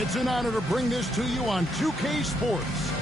It's an honor to bring this to you on 2K Sports.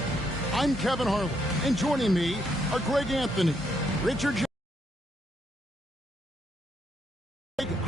I'm Kevin Harlan, and joining me are Greg Anthony, Richard.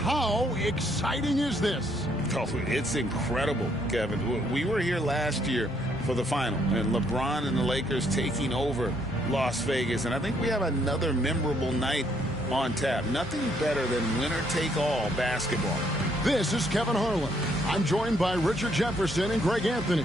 How exciting is this? Oh, it's incredible, Kevin. We were here last year for the final, and LeBron and the Lakers taking over Las Vegas, and I think we have another memorable night on tap. Nothing better than winner-take-all basketball. This is Kevin Harlan. I'm joined by Richard Jefferson and Greg Anthony.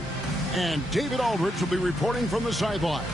And David Aldridge will be reporting from the sideline.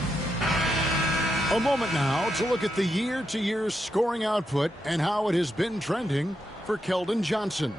A moment now to look at the year-to-year scoring output and how it has been trending for Keldon Johnson.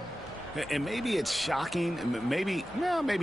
And maybe it's shocking, maybe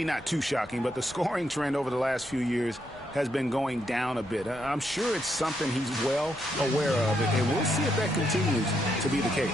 not too shocking, but the scoring trend over the last few years has been going down a bit. I'm sure it's something he's well aware of, and we'll see if that continues to be the case.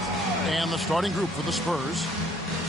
And the starting group for the Spurs.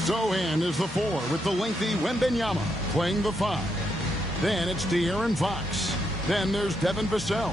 Zohan is the 4 with the lengthy Wembanyama playing the 5. Then it's De'Aaron Fox. Then there's Devin Vassell.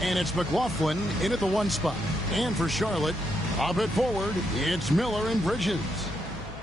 And it's McLaughlin in at the 1 spot. And for Charlotte, up at forward, it's Miller and Bridges.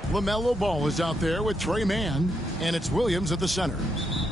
LaMelo Ball is out there with Trey Mann, and it's Williams at the center.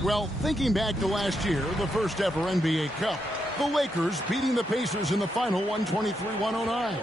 Well, thinking back to last year, the first ever NBA Cup, the Lakers beating the Pacers in the final 123-109.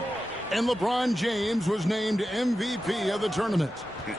And LeBron James was named MVP of the tournament.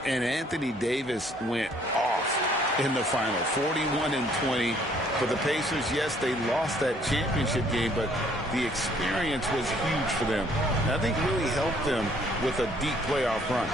And Anthony Davis went off in the final, 41-20 for the Pacers. Yes, they lost that championship game, but the experience was huge for them. And I think really helped them with a deep playoff run.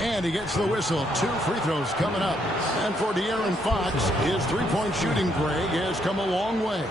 And he gets the whistle. 2 free throws coming up. And for De'Aaron Fox, his three-point shooting, Greg, has come a long way.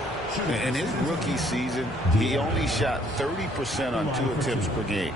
In his rookie season, he only shot 30% on 2 attempts per game.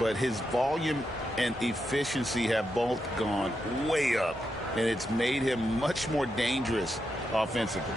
But his volume and efficiency have both gone way up, and it's made him much more dangerous offensively.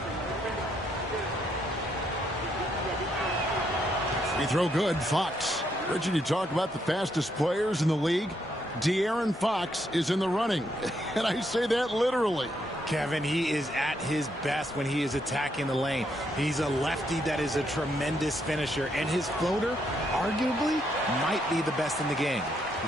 Free throw good, Fox. Richard, you talk about the fastest players in the league. De'Aaron Fox is in the running, and I say that literally. Kevin, he is at his best when he is attacking the lane. He's a lefty that is a tremendous finisher, and his floater arguably might be the best in the game.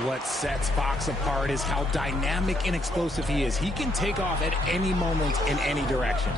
What sets Fox apart is how dynamic and explosive he is. He can take off at any moment in any direction.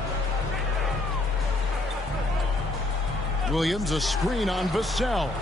Williams, a screen on Vassell.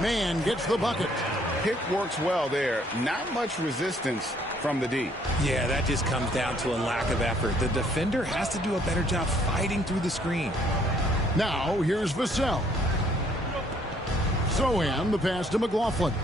Man gets the bucket. Pick works well there. Not much resistance from the D. Yeah, that just comes down to a lack of effort. The defender has to do a better job fighting through the screen. Now, here's Vassell. Zohan, the pass to McLaughlin.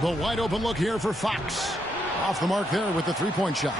The wide open look here for Fox. Off the mark there with the three-point shot.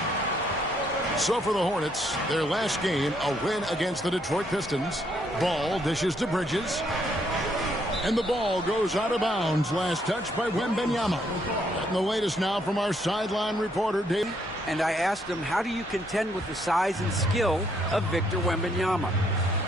So for the Hornets, their last game, a win against the Detroit Pistons. Ball dishes to Bridges. And the ball goes out of bounds. Last touch by Wembanyama. And the latest now from our sideline reporter, Dave. And I asked him, how do you contend with the size and skill of Victor Wembanyama?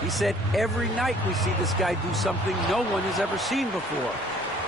He said, every night we see this guy do something no one has ever seen before.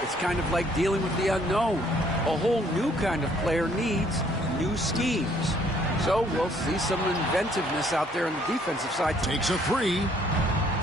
It's kind of like dealing with the unknown. A whole new kind of player needs new schemes. So we'll see some inventiveness out there on the defensive side. Takes a 3.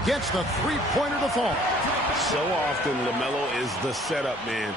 Gets the three-pointer to fall. So often LaMelo is the setup man.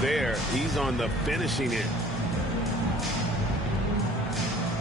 There, he's on the finishing end.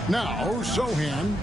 Now, Zohan.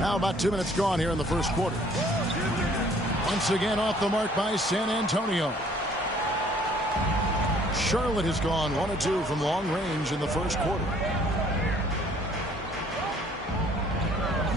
Now about 2 minutes gone here in the first quarter. Once again off the mark by San Antonio. Charlotte has gone 1 of 2 from long range in the first quarter.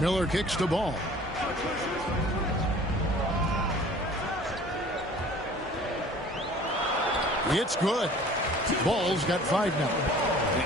Miller kicks the ball. It's good. Ball's got 5 now.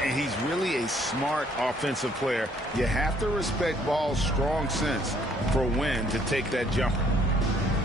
He's really a smart offensive player. You have to respect Ball's strong sense for when to take that jumper.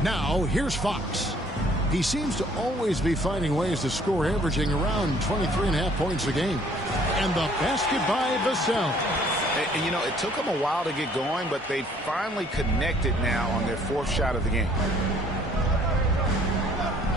Now, here's Fox. He seems to always be finding ways to score, averaging around 23.5 points a game. And the basket by Vassell. And, you know, it took them a while to get going, but they finally connected now on their 4th shot of the game.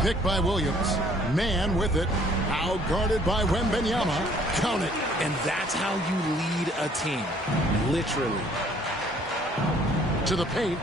Picked by Williams. Man with it. Out guarded by Wembanyama. Count it. And that's how you lead a team. Literally. To the paint.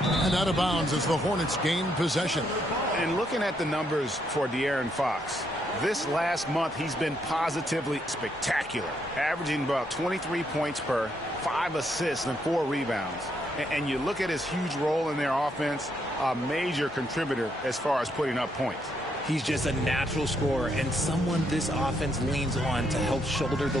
And out of bounds as the Hornets gain possession. And looking at the numbers for De'Aaron Fox, This last month, he's been positively spectacular, averaging about 23 points per, 5 assists, and 4 rebounds. And you look at his huge role in their offense, a major contributor as far as putting up points. He's just a natural scorer and someone this offense leans on to help shoulder the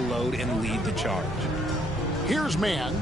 load and lead the charge. Here's Mann.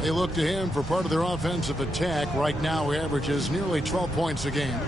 They look to him for part of their offensive attack. Right now, he averages nearly 12 points a game.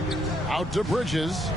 Out to Bridges.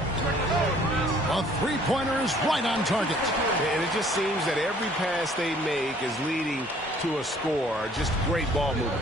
A three-pointer is right on target. And it just seems that every pass they make is leading to a score. Just great ball movement.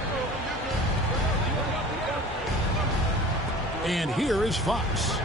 And here is Fox.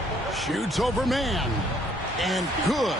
Shoots over Mann. And good,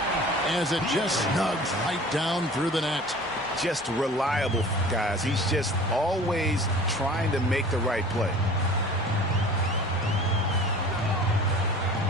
as it just snugs right down through the net. Just reliable, guys. He's just always trying to make the right play.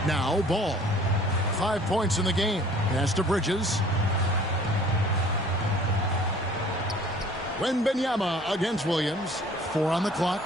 Now Ball. 5 points in the game. Pass to Bridges. Wembanyama against Williams. 4 on the clock.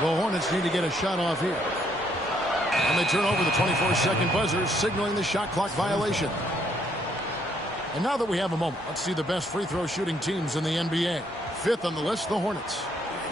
The Hornets need to get a shot off here. And they turn over the 24-second buzzer, signaling the shot clock violation. And now that we have a moment, let's see the best free throw shooting teams in the NBA. 5th on the list, the Hornets.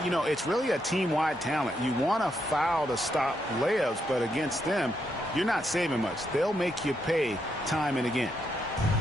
You know, it's really a team-wide talent. You want to foul to stop layups, but against them, you're not saving much. They'll make you pay time and again.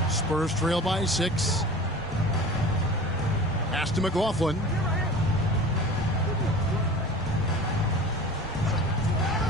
Spurs trail by 6. Pass to McLaughlin.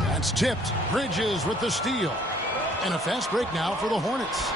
That's tipped. Bridges with the steal. And a fast break now for the Hornets.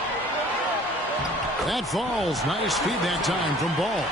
That falls. Nice feed that time from Ball.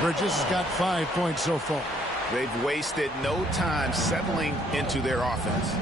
Bridges has got 5 points so far. They've wasted no time settling into their offense.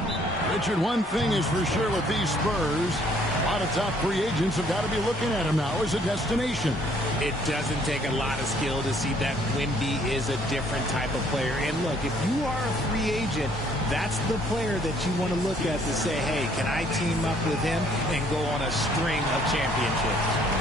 Richard, one thing is for sure with these Spurs, a lot of top free agents have got to be looking at them now as a destination. It doesn't take a lot of skill to see that Wemby is a different type of player. And look, if you are a free agent, that's the player that you want to look at to say, hey, can I team up with him and go on a string of championships?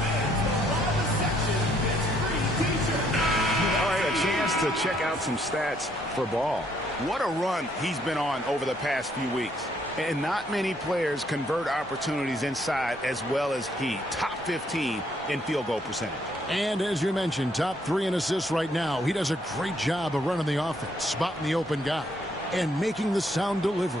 To check out some stats for Ball. What a run he's been on over the past few weeks. And not many players convert opportunities inside as well as he. Top 15 in field goal percentage. And as you mentioned, top 3 in assists right now. He does a great job of running the offense, spotting the open guy, and making the sound delivery.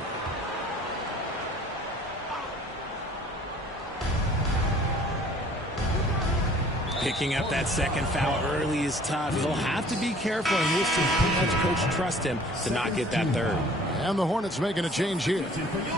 Picking up that second foul early is tough. He'll have to be careful, and we'll see how much coach trusts him to not get that third. And the Hornets making a change here.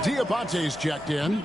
Diabate's checked in.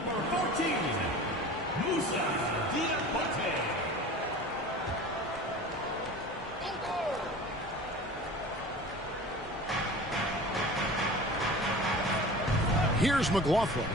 Here's McLaughlin.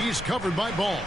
He's covered by Ball.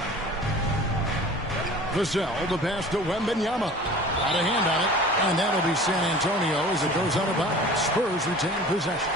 Vassell, the pass to Wembanyama. Got a hand on it, and that'll be San Antonio as it goes out of bounds. Spurs retain possession.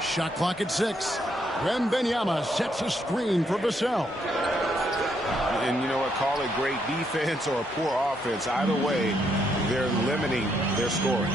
Shot clock at 6. Wembanyama sets a screen for Vassell. And you know what, call it great defense or a poor offense. Either way, they're limiting their scoring.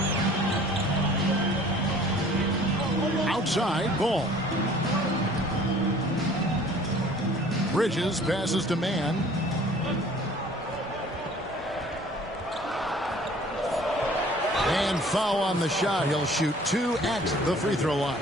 Outside, Ball. Bridges passes to Mann. And foul on the shot. He'll shoot 2 at the free throw line.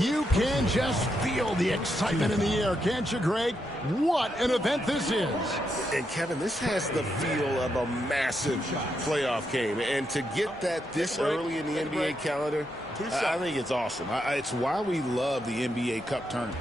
You can just feel the excitement in the air, can't you, Greg? What an event this is. And, Kevin, this has the feel of a massive playoff game. And to get that this early in the NBA calendar, I think it's awesome. It's why we love the NBA Cup tournament.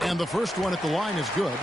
And the first one at the line is good.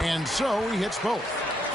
And so he hits both.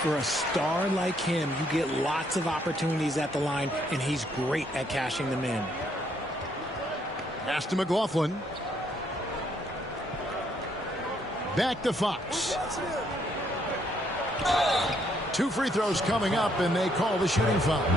For a star like him, you get lots of opportunities at the line, and he's great at cashing them in. Pass to McLaughlin. Back to Fox. 2 free throws coming up, and they call the shooting foul.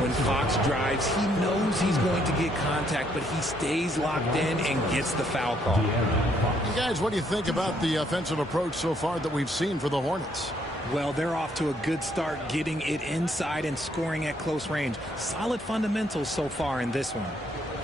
When Fox drives, he knows he's going to get contact, but he stays locked in and gets the foul call. And guys, what do you think about the offensive approach so far that we've seen for the Hornets? Well, they're off to a good start getting it inside and scoring at close range. Solid fundamentals so far in this one.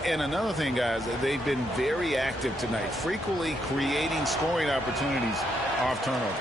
And another thing, guys, they've been very active tonight, frequently creating scoring opportunities off turnovers.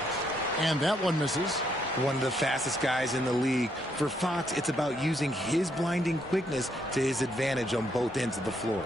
And that one misses. One of the fastest guys in the league. For Fox, it's about using his blinding quickness to his advantage on both ends of the floor.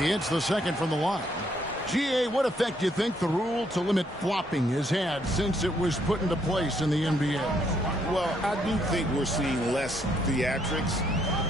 He hits the second from the line. GA, what effect do you think the rule to limit flopping has had since it was put into place in the NBA? Well, I do think we're seeing less theatrics,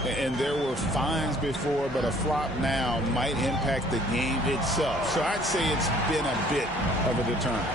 and there were fines before, but a flop now might impact the game itself. So I'd say it's been a bit of a deterrent.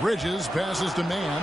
Bridges passes to man.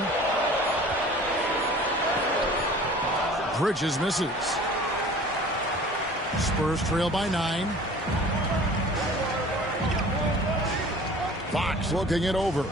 Bridges misses. Spurs trail by 9. Fox looking it over.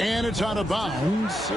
And it's out of bounds.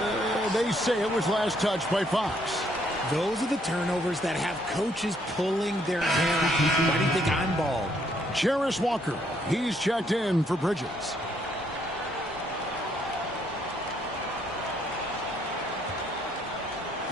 They say it was last touched by Fox. Those are the turnovers that have coaches pulling their hair out. Why do you think I'm bald? Jarris Walker. He's checked in for Bridges.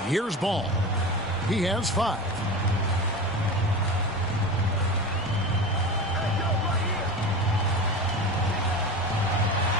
Here's Ball. He has 5.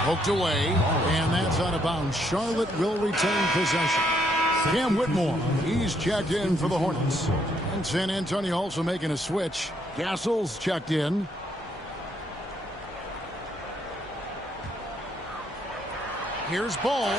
Poked away, and that's out of bounds. Charlotte will retain possession. Cam Whitmore, he's checked in for the Hornets. And San Antonio also making a switch. Castle's checked in. Here's Ball.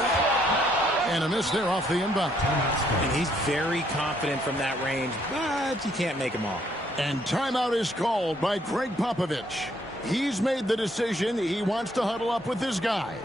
And a miss there off the inbound. And he's very confident from that range, but you can't make him all. And timeout is called by Greg Popovich. He's made the decision. He wants to huddle up with his guys.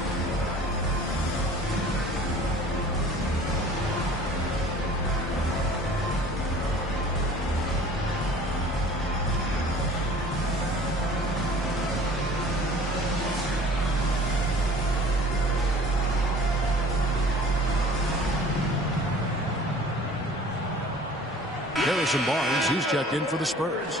Harrison Barnes, he's checked in for the Spurs.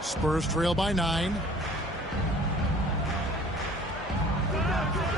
Spurs trail by 9.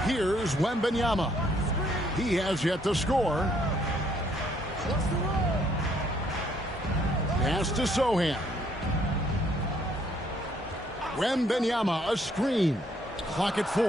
Here's Wembanyama. He has yet to score. Pass to Sohan. Wembanyama, a screen. Clock at 4.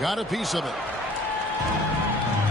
Got a piece of it.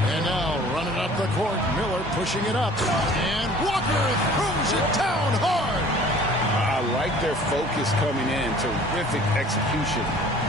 And now running up the court, Miller pushing it up. And Walker throws it down hard. I like their focus coming in. Terrific execution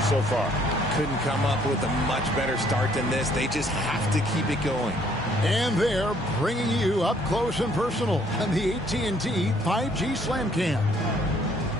so far. Couldn't come up with a much better start than this. They just have to keep it going. And they're bringing you up close and personal on the AT&T 5G Slam Cam.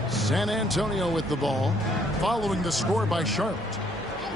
San Antonio with the ball, following the score by Charlotte.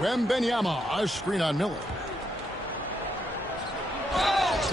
Wembanyama, a screen on Miller.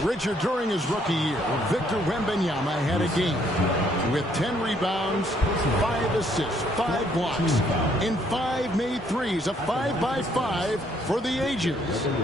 Richard, during his rookie year, Victor Wembanyama had a game with 10 rebounds, 5 assists, 5 blocks, and 5 made threes, a 5-by-5 for the ages.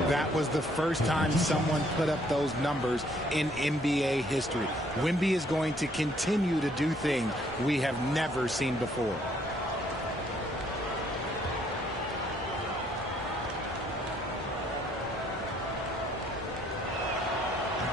That was the first time someone put up those numbers in NBA history. Wemby is going to continue to do things we have never seen before.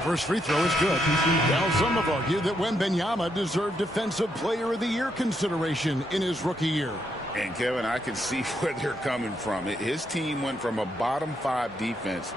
First free throw is good. Now some have argued that Wembanyama deserved Defensive Player of the Year consideration in his rookie year. And Kevin, I can see where they're coming from. His team went from a bottom 5 defense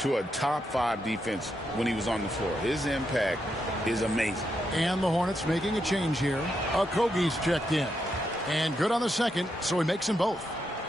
to a top 5 defense when he was on the floor. His impact is amazing. And the Hornets making a change here. Okogie's checked in. And good on the second, so he makes them both.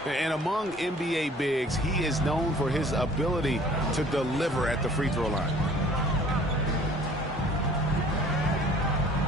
And among NBA bigs, he is known for his ability to deliver at the free throw line.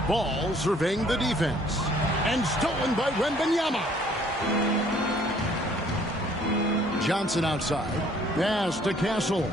Ball surveying the defense. And stolen by Wembanyama. Johnson outside. Pass to Castle.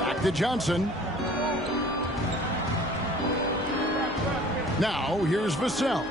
Back to Johnson. Now here's Vassell.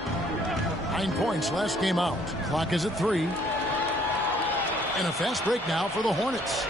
9 points last game out. Clock is at 3. And a fast break now for the Hornets.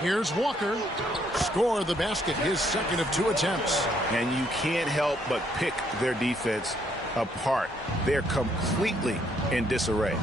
Here's Walker. Score the basket, his second of 2 attempts. And you can't help but pick their defense apart. They're completely in disarray.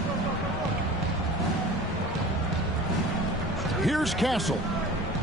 Here's Castle.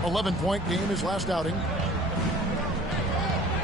11-point game his last outing.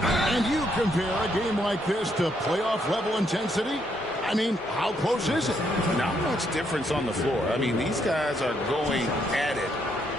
And you compare a game like this to playoff level intensity? I mean, how close is it? Not much difference on the floor. I mean, these guys are going at it.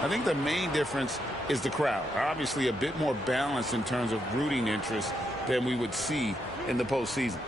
I think the main difference is the crowd. Obviously a bit more balanced in terms of rooting interest than we would see in the postseason.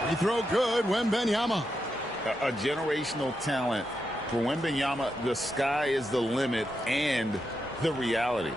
Free throw good, Wembanyama. A generational talent. For Wembanyama, the sky is the limit and the reality.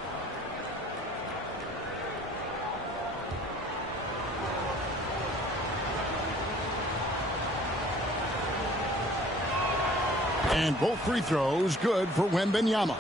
And both free throws good for Wembanyama.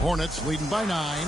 Hornets leading by 9.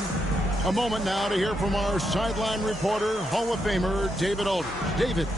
A moment now to hear from our sideline reporter, Hall of Famer David Aldridge. David.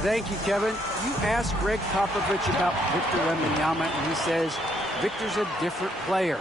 Thank you, Kevin. You asked Greg Popovich about Victor Wembanyama, and he says Victor's a different player.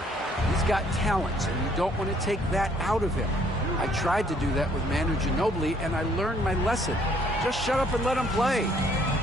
He's got talents, and you don't want to take that out of him. I tried to do that with Manu Ginobili, and I learned my lesson. Just shut up and let him play.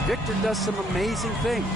Victor does some amazing things.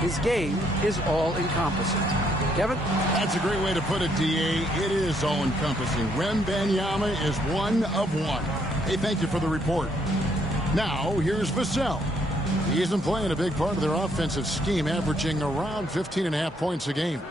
His game is all-encompassing. Kevin? That's a great way to put it, D.A. It is all-encompassing. Wembanyama is one of one. Hey, thank you for the report. Now, here's Vassell. He isn't playing a big part of their offensive scheme, averaging around 15.5 points a game.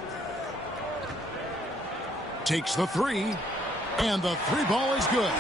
Takes the 3, and the 3 ball is good.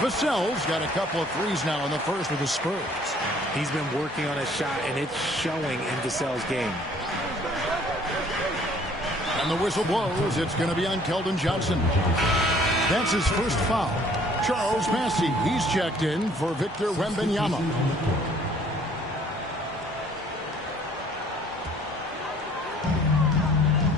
Vassell's got a couple of threes now in the first with the Spurs. He's been working on a shot, and it's showing in Vassell's game. And the whistle blows. It's going to be on Keldon Johnson. That's his first foul. Charles Massey, he's checked in for Victor Wembanyama.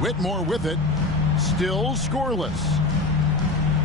Whitmore with it. Still scoreless.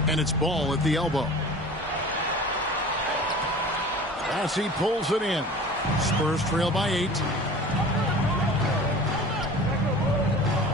And it's ball at the elbow. Massey pulls it in. Spurs trail by 8.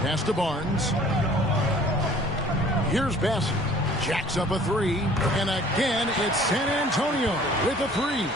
Pass to Barnes. Here's Bassett. Jacks up a three. And again, it's San Antonio with a three.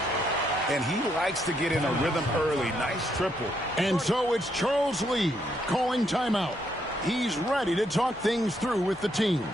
And he likes to get in a rhythm early. Nice triple. And so it's Charles Lee calling timeout. He's ready to talk things through with the team.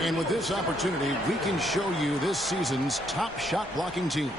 And with this opportunity, we can show you this season's top shot blocking teams.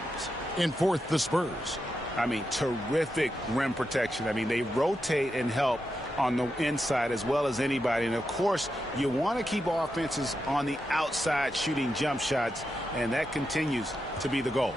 In fourth, the Spurs. I mean, terrific rim protection. I mean, they rotate and help on the inside as well as anybody. And, of course, you want to keep offenses on the outside shooting jump shots, and that continues to be the goal.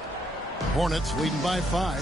Hornets leading by 5.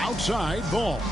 Outside ball.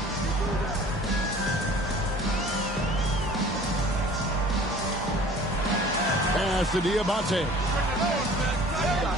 Pass to Diabate.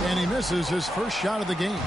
And he misses his first shot of the game.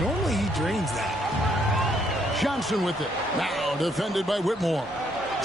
Normally he drains that. Johnson with it. Now defended by Whitmore.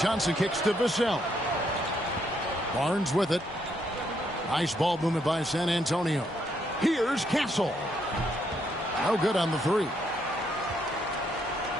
Johnson kicks to Vassell. Barnes with it. Nice ball movement by San Antonio. Here's Castle. No good on the three.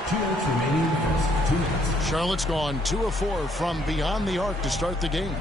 2 minutes remaining in the first. 2 minutes. Charlotte's gone 2 of 4 from beyond the arc to start the game.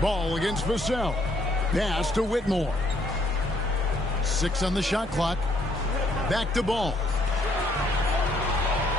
Ball against Vassell. Pass to Whitmore. 6 on the shot clock. Back to Ball.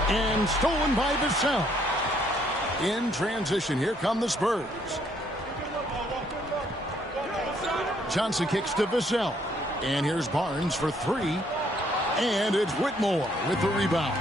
And stolen by Vassell. In transition, here come the Spurs. Johnson kicks to Vassell. And here's Barnes for 3. And it's Whitmore with the rebound.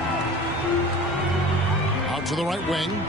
Out to the right wing.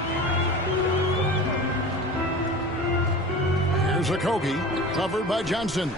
Here's Okogie, covered by Johnson.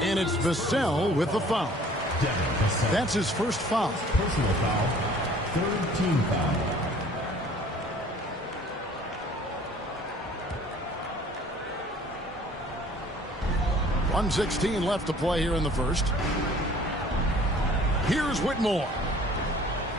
And it's Vassell with the foul. That's his first foul. Personal foul. Third team foul. .116 left to play here in the first. Here's Whitmore.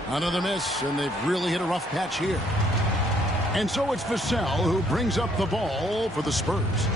Another miss, and they've really hit a rough patch here. And so it's Vassell who brings up the ball for the Spurs.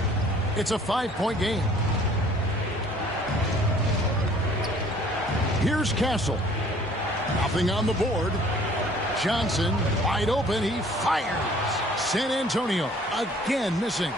It's a 5-point game. Here's Castle. Nothing on the board. Johnson wide open. He fires. San Antonio again missing.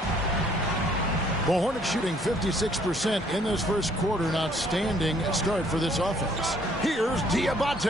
The Hornets shooting 56% in this first quarter. An outstanding start for this offense. Here's Diabate.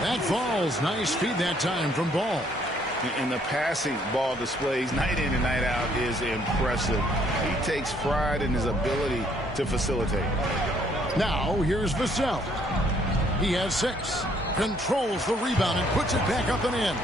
That falls. Nice feed that time from Ball. And the passing Ball displays night in and night out is impressive. He takes pride in his ability to facilitate. Now here's Vassell. He has 6. Controls the rebound and puts it back up and in.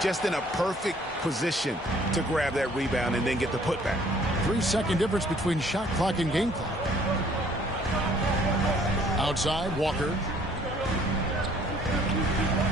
Just in a perfect position to grab that rebound and then get the putback. 3-second difference between shot clock and game clock. Outside, Walker.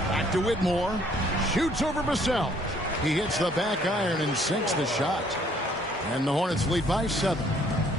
Back to Whitmore. Shoots over Vassell. He hits the back iron and sinks the shot. And the Hornets lead by 7.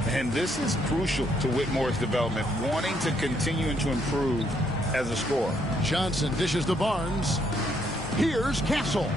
And this is crucial to Whitmore's development, wanting to continue and to improve as a scorer. Johnson dishes to Barnes. Here's Castle.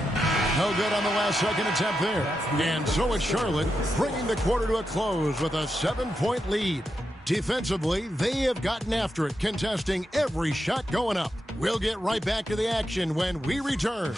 No good on the last second attempt there. And so it's Charlotte bringing the quarter to a close with a 7-point lead. Defensively, they have gotten after it, contesting every shot going up. We'll get right back to the action when we return.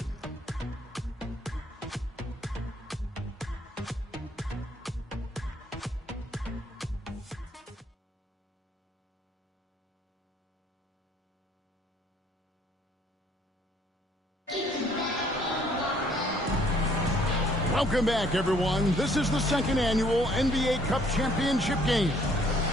Welcome back, everyone. This is the second annual NBA Cup Championship game.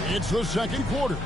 It's the second quarter.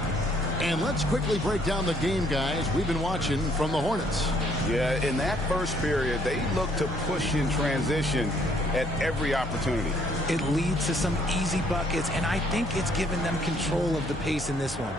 And let's quickly break down the game, guys, we've been watching from the Hornets. Yeah, in that first period, they look to push in transition at every opportunity. It leads to some easy buckets, and I think it's given them control of the pace in this one.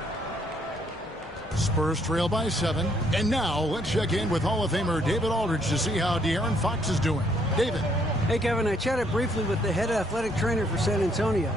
Spurs trail by 7. And now let's check in with Hall of Famer David Aldridge to see how De'Aaron Fox is doing. David. Hey, Kevin, I chatted briefly with the head athletic trainer for San Antonio.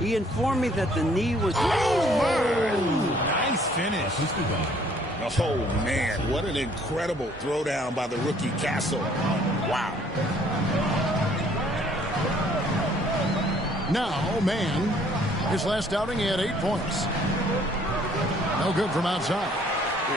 He informed me that the knee was... Nice finish. Oh, man, what an incredible throwdown by the rookie Castle. Wow. Now, man, his last outing, he had 8 points. No good from outside.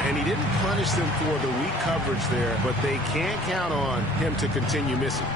And he didn't punish them for the weak coverage there, but they can't count on him to continue missing.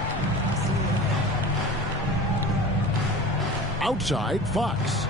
Outside, Fox.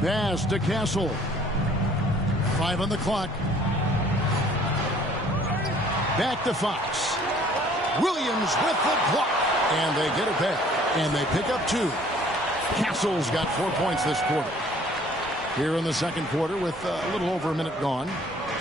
Pass to Castle. 5 on the clock. Back to Fox. Williams with the block. And they get it back. And they pick up 2. Castle's got 4 points this quarter. Here in the second quarter with a little over a minute gone.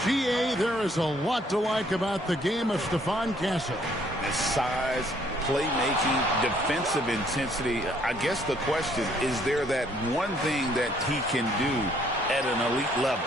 GA, there is a lot to like about the game of Stephon Castle. His size, playmaking, defensive intensity. I guess the question, is there that one thing that he can do at an elite level?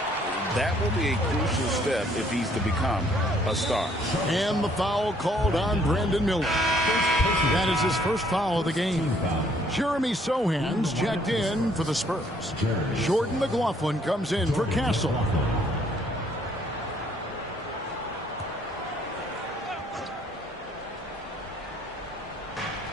That will be a crucial step if he's to become a star. And the foul called on Brandon Miller. That is his first foul of the game. Jeremy Sohan's checked in for the Spurs. Jordan McLaughlin comes in for Castle.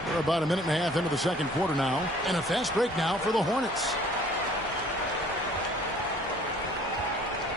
We're about a minute and a half into the second quarter now. And a fast break now for the Hornets.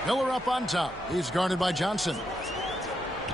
Miller up on top. He's guarded by Johnson.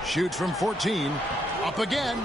Shoots from 14. Up again.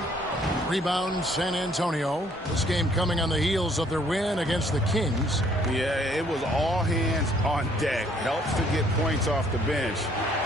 Rebound San Antonio. This game coming on the heels of their win against the Kings. Yeah, it was all hands on deck. Helps to get points off the bench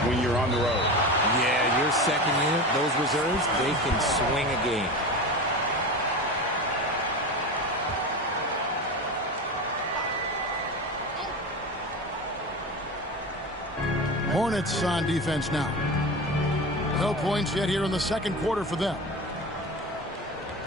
when you're on the road. Yeah, your second unit, those reserves, they can swing a game. Hornets on defense now. No points yet here in the second quarter for them.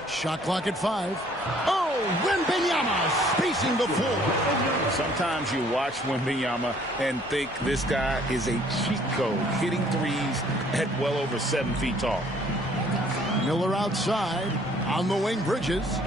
Shot clock at 5. Oh, Wembanyama spacing the floor. Sometimes you watch Wembanyama and think this guy is a cheat code, hitting threes at well over 7 feet tall. Miller outside on the wing. Bridges.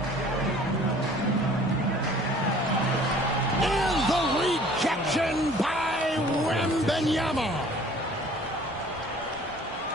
And the rejection by Wembanyama.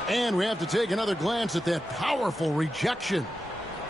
And we have to take another glance at that powerful rejection.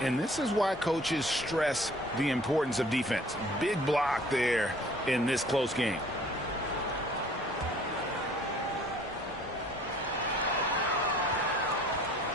And this is why coaches stress the importance of defense. Big block there in this close game.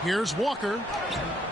Here's Walker.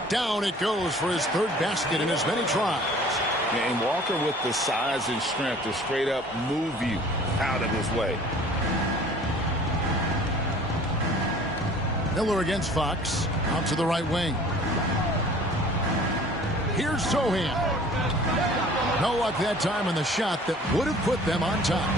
Down it goes for his 3rd basket in as many tries. And Walker with the size and strength to straight up move you out of his way. Miller against Fox. Out to the right wing. Here's Sohan. No luck that time on the shot that would have put them on top.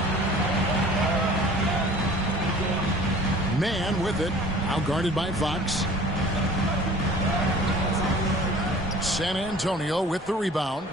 Man with it. Out guarded by Fox. San Antonio with the rebound.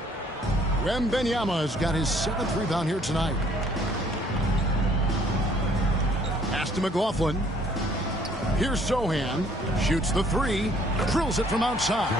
Wembanyama has got his 7th rebound here tonight. Pass to McLaughlin. Here's Sohan. Shoots the 3. Drills it from outside.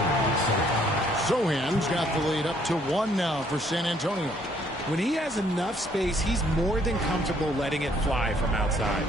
Sohan's got the lead up to 1 now for San Antonio. When he has enough space, he's more than comfortable letting it fly from outside.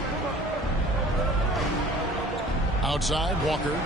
Outside, Walker.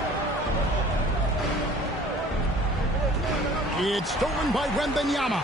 It's stolen by Wembanyama.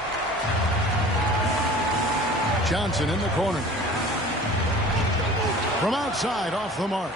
Johnson in the corner. From outside, off the mark.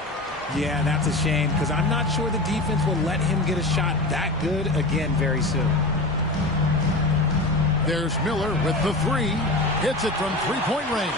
Yeah, that's a shame because I'm not sure the defense will let him get a shot that good again very soon. There's Miller with the 3. Hits it from 3-point range.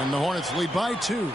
And the Hornets lead by 2.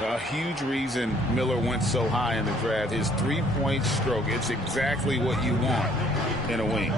A huge reason Miller went so high in the draft. His three-point stroke. It's exactly what you want in a wing.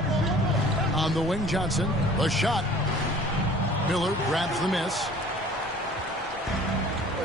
On the wing, Johnson. A shot. Miller grabs the miss.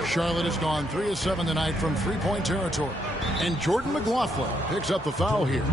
Charlotte has gone 3 of 7 tonight from three-point territory. And Jordan McLaughlin picks up the foul here.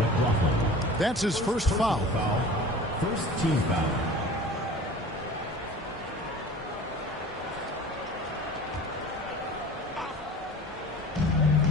That's his first foul. First team foul.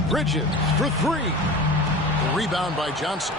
Bridges for 3. The rebound by Johnson.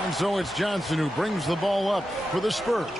And so it's Johnson who brings the ball up for the Spurs.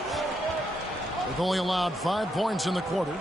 They've only allowed 5 points in the quarter.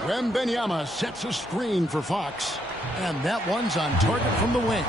Wembanyama sets a screen for Fox. And that one's on target from the wing.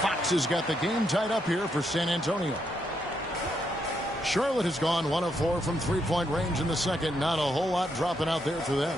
Fox has got the game tied up here for San Antonio. Charlotte has gone 1 of 4 from three-point range in the second. Not a whole lot dropping out there for them.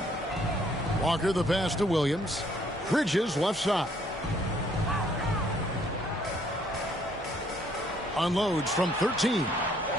Walker the pass to Williams. Bridges left side. Unloads from 13.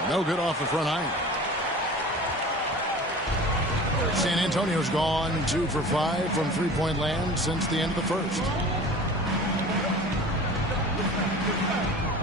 No good off the front iron. San Antonio's gone 2 for 5 from three-point land since the end of the first.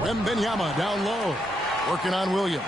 Wembanyama down low. Working on Williams.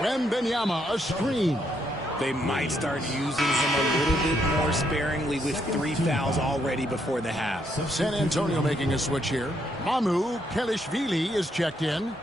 Wembanyama a screen. They might start using him a little bit more sparingly with 3 fouls already before the half. San Antonio making a switch here. Mamu Kelishvili is checked in.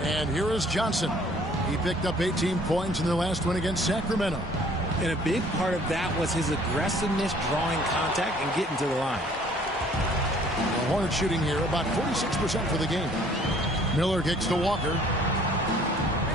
And here is Johnson. He picked up 18 points in their last win against Sacramento. And a big part of that was his aggressiveness, drawing contact and getting to the line. The Hornets shooting here about 46% for the game. Miller kicks to Walker.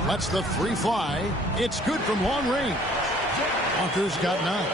Lets the 3 fly. It's good from long range. Walker's got 9.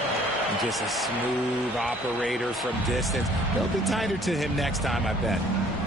And just a smooth operator from distance. They'll be tighter to him next time, I bet.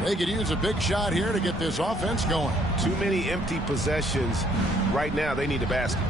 They could use a big shot here to get this offense going. Too many empty possessions. Right now, they need a basket.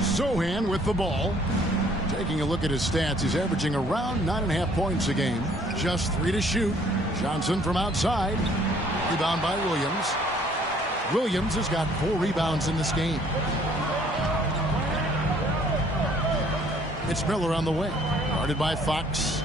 Sohan with the ball. Taking a look at his stats, he's averaging around 9.5 points a game. Just 3 to shoot. Johnson from outside. Rebound by Williams. Williams has got 4 rebounds in this game. It's Miller on the wing. Guarded by Fox.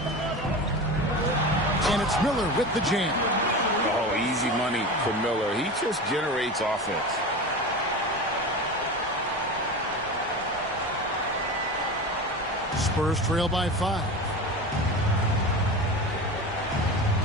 And it's Miller with the jam. Oh, easy money for Miller. He just generates offense. Spurs trail by 5.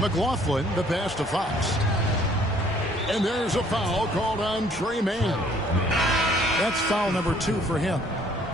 McLaughlin, the pass to Fox. And there's a foul called on Trey Mann. That's foul number 2 for him.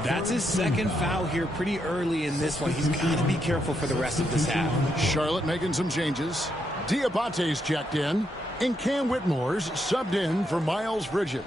That's his second foul here pretty early in this one. He's got to be careful for the rest of this half. Charlotte making some changes. Diabate's checked in. And Cam Whitmore's subbed in for Miles Bridges.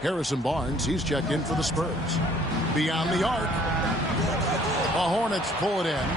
Harrison Barnes, he's checked in for the Spurs. Beyond the arc. The Hornets pull it in.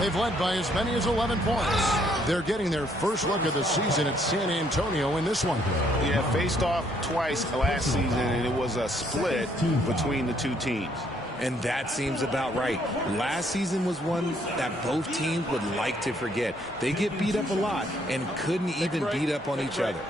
They've led by as many as 11 points. They're getting their first look of the season at San Antonio in this one. Yeah, faced off twice last season, and it was a split between the two teams. And that seems about right. Last season was one that both teams would like to forget. They get beat up a lot and couldn't even beat up on each other.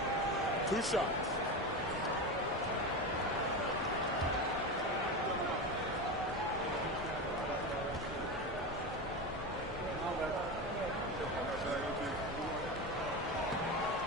2 shots.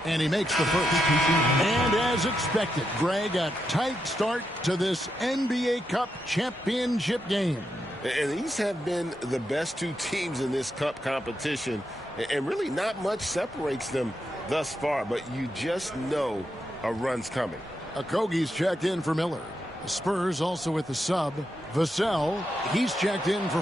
And he makes the first. And as expected, Greg, a tight start to this NBA Cup championship game. And these have been the best 2 teams in this Cup competition. And really not much separates them thus far. But you just know a run's coming. Okogie's checked in for Miller. The Spurs also with the sub. Vassell, he's checked in for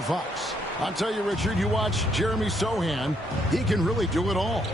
Fox. I'll tell you, Richard, you watch Jeremy Sohan. He can really do it all.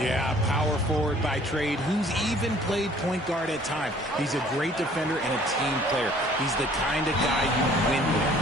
Yeah, power forward by trade, who's even played point guard at times. He's a great defender and a team player. He's the kind of guy you win with.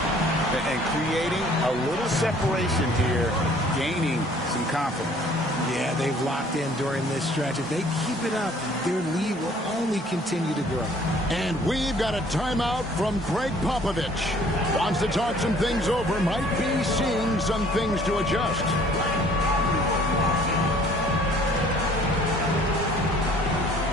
And creating a little separation here, gaining some confidence. Yeah, they've locked in during this stretch. If they keep it up, their lead will only continue to grow. And we've got a timeout from Greg Popovich. Wants to talk some things over, might be seeing some things to adjust.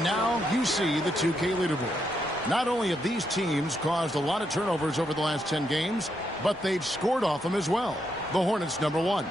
And now you see the 2K leaderboard. Not only have these teams caused a lot of turnovers over the last 10 games, but they've scored off them as well. The Hornets #1.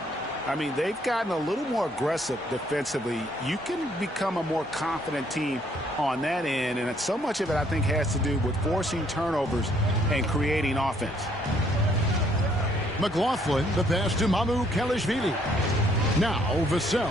I mean, they've gotten a little more aggressive defensively. You can become a more confident team on that end, and so much of it, I think, has to do with forcing turnovers and creating offense. McLaughlin, the pass to Mamu Kalishvili. Now, Vassell.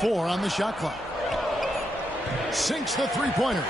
Four on the shot clock. Sinks the three-pointer.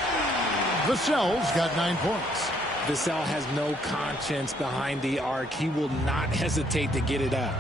Vassell's got 9 points. Vassell has no conscience behind the arc. He will not hesitate to get it up.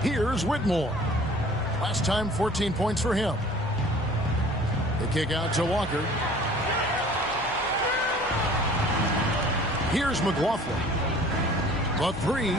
Here's Whitmore. Last time, 14 points for him. The kick out to Walker. Here's McLaughlin. The three.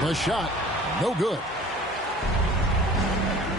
The shot. No good.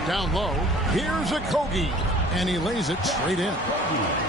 Down low. Here's Okogie. And he lays it straight in.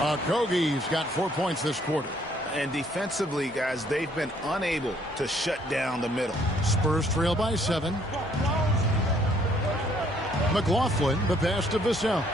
Okogie's got 4 points this quarter. And defensively, guys, they've been unable to shut down the middle. Spurs trail by 7. McLaughlin, the pass to Vassell.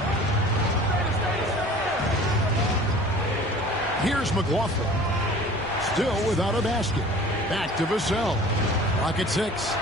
Here's McLaughlin. Still without a basket. Back to Vassell. Clock at 6.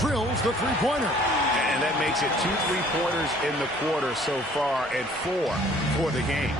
Drills the three-pointer. And that makes it 2 3-pointers in the quarter so far and 4 for the game.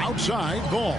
Outside ball.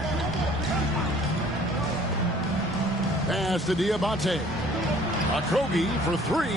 Pass to Diabate. Okogie for 3.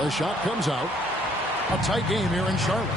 The shot comes out. A tight game here in Charlotte.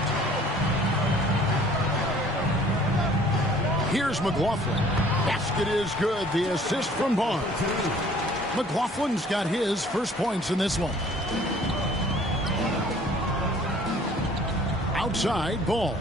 Here's McLaughlin. Basket is good. The assist from Barnes. McLaughlin's got his first points in this one. Outside ball.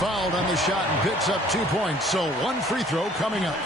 Fouled on the shot and picks up 2 points. So 1 free throw coming up.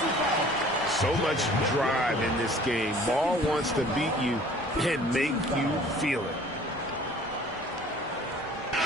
So much drive in this game. Ball wants to beat you and make you feel it.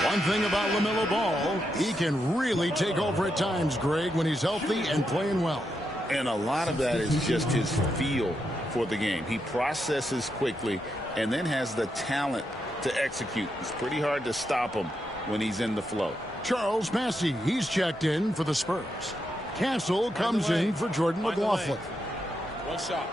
One thing about LaMelo Ball, he can really take over at times, Greg, when he's healthy and playing well. And a lot of that is just his feel for the game. He processes quickly and then has the talent to execute. It's pretty hard to stop him when he's in the flow. Charles Massey, he's checked in for the Spurs. Castle comes in for Jordan McLaughlin. One shot.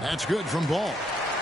That's good from Ball.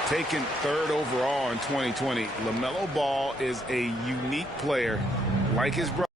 Taken 3rd overall in 2020, LaMelo Ball is a unique player like his brother.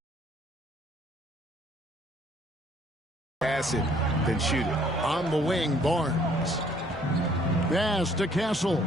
Pass it, then shoot it. On the wing, Barnes. Pass to Castle.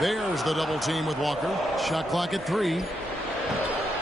There's the double team with Walker. Shot clock at 3.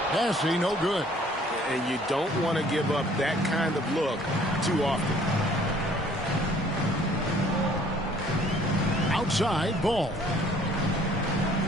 Passing, no good. And you don't want to give up that kind of look too often. Outside ball.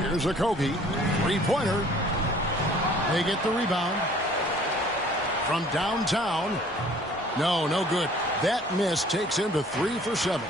Here's Okogie. Three-pointer. They get the rebound. From downtown. No good. That miss takes him to 3 for 7.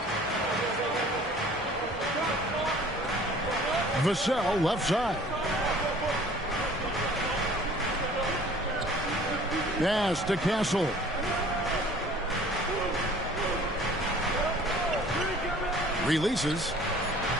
Vassell left side. Pass to Castle. Releases.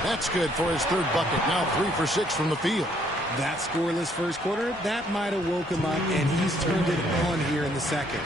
That's good for his 3rd bucket. Now 3 for 6 from the field. That scoreless first quarter, that might have woke him up, and he's turned it on here in the second.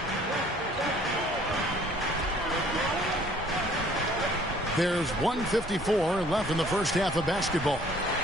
There's 1:54 left in the first half of basketball.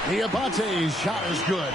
Diabate's shot is good.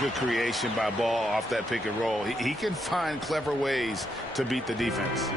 Good creation by Ball off that pick and roll. He can find clever ways to beat the defense.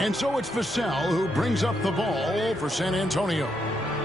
And so it's Vassell who brings up the ball for San Antonio,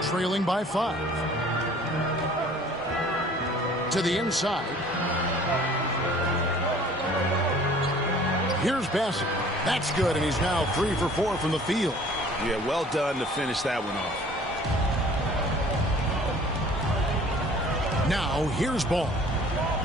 trailing by 5. To the inside. Here's Bassett. That's good, and he's now 3 for 4 from the field. Yeah, well done to finish that one off. Now here's Ball.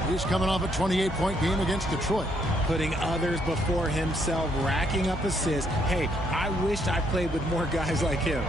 He's coming off a 28-point game against Detroit. Putting others before himself, racking up assists. Hey, I wished I played with more guys like him.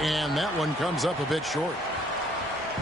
And that one comes up a bit short.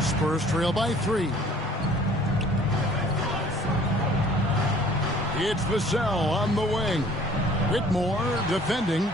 Spurs trail by 3. It's Vassell on the wing. Whitmore defending. The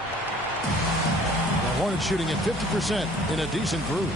Hornets shooting at 50% in a decent groove.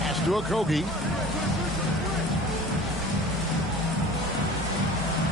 Pass to Okogie.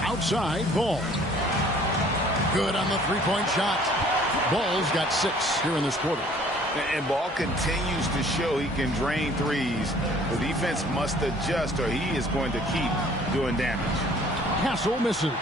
Outside, Ball. Good on the three-point shot. Ball's got 6 here in this quarter. And Ball continues to show he can drain threes. The defense must adjust or he is going to keep doing damage. Castle misses.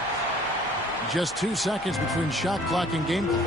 Just 2 seconds between shot clock and game clock.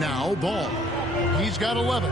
Now Ball. He's got 11.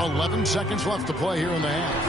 11 seconds left to play here in the half.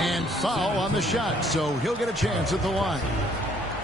And foul on the shot, so he'll get a chance at the line.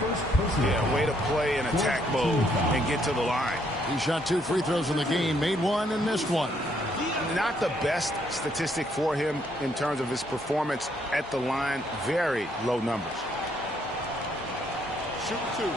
Yeah, way to play in attack mode and get to the line. He shot 2 free throws in the game, made 1 and missed 1. Not the best statistic for him in terms of his performance at the line. Very low numbers. Shoot 2.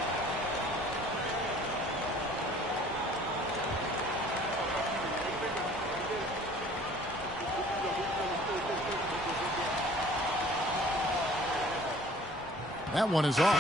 That one is off.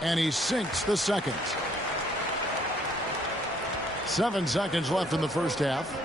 And he sinks the second. 7 seconds left in the first half.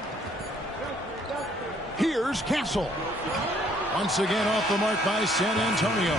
Here's Castle. Once again off the mark by San Antonio.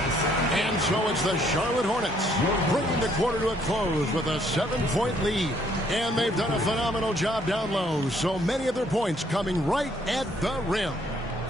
And so it's the Charlotte Hornets bringing the quarter to a close with a 7-point lead. And they've done a phenomenal job down low. So many of their points coming right at the rim.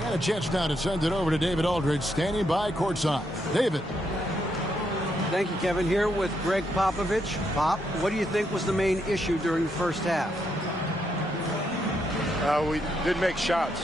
And a chance now to send it over to David Aldridge standing by courtside. David. Thank you, Kevin. Here with Greg Popovich. Pop, what do you think was the main issue during the first half? We didn't make shots.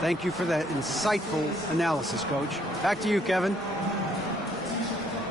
Thank you for that insightful analysis, Coach. Back to you, Kevin.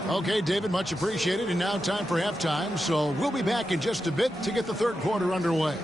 Okay, David, much appreciated. And now time for halftime. So we'll be back in just a bit to get the third quarter underway.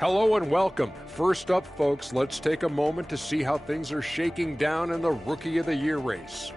Hello and welcome. First up, folks, let's take a moment to see how things are shaking down in the Rookie of the Year race.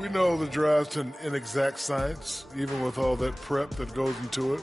We know the draft's an inexact science, even with all that prep that goes into it.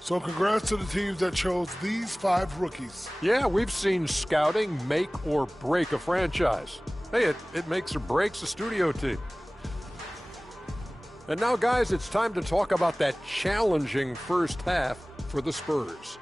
So congrats to the teams that chose these 5 rookies. Yeah, we've seen scouting make or break a franchise. Hey, it makes or breaks a studio team. And now, guys, it's time to talk about that challenging first half for the Spurs.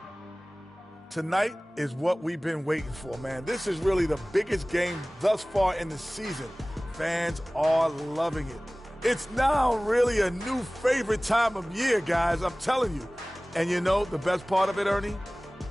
Tonight is what we've been waiting for, man. This is really the biggest game thus far in the season. Fans are loving it. It's now really a new favorite time of year, guys, I'm telling you. And you know, the best part of it, Ernie?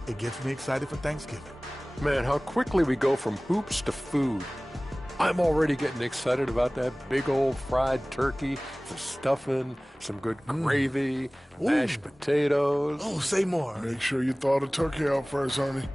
It gets me excited for Thanksgiving. Man, how quickly we go from hoops to food. I'm already getting excited about that big old fried turkey, some stuffing, some good gravy, mashed potatoes. Oh, say more. Make sure you thaw the turkey out first, Ernie.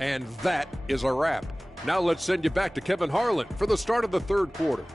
And that is a wrap. Now let's send you back to Kevin Harlan for the start of the third quarter.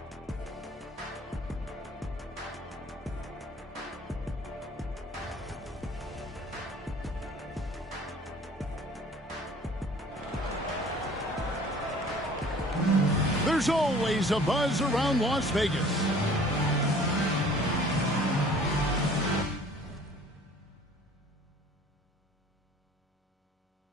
There's always a buzz around Las Vegas.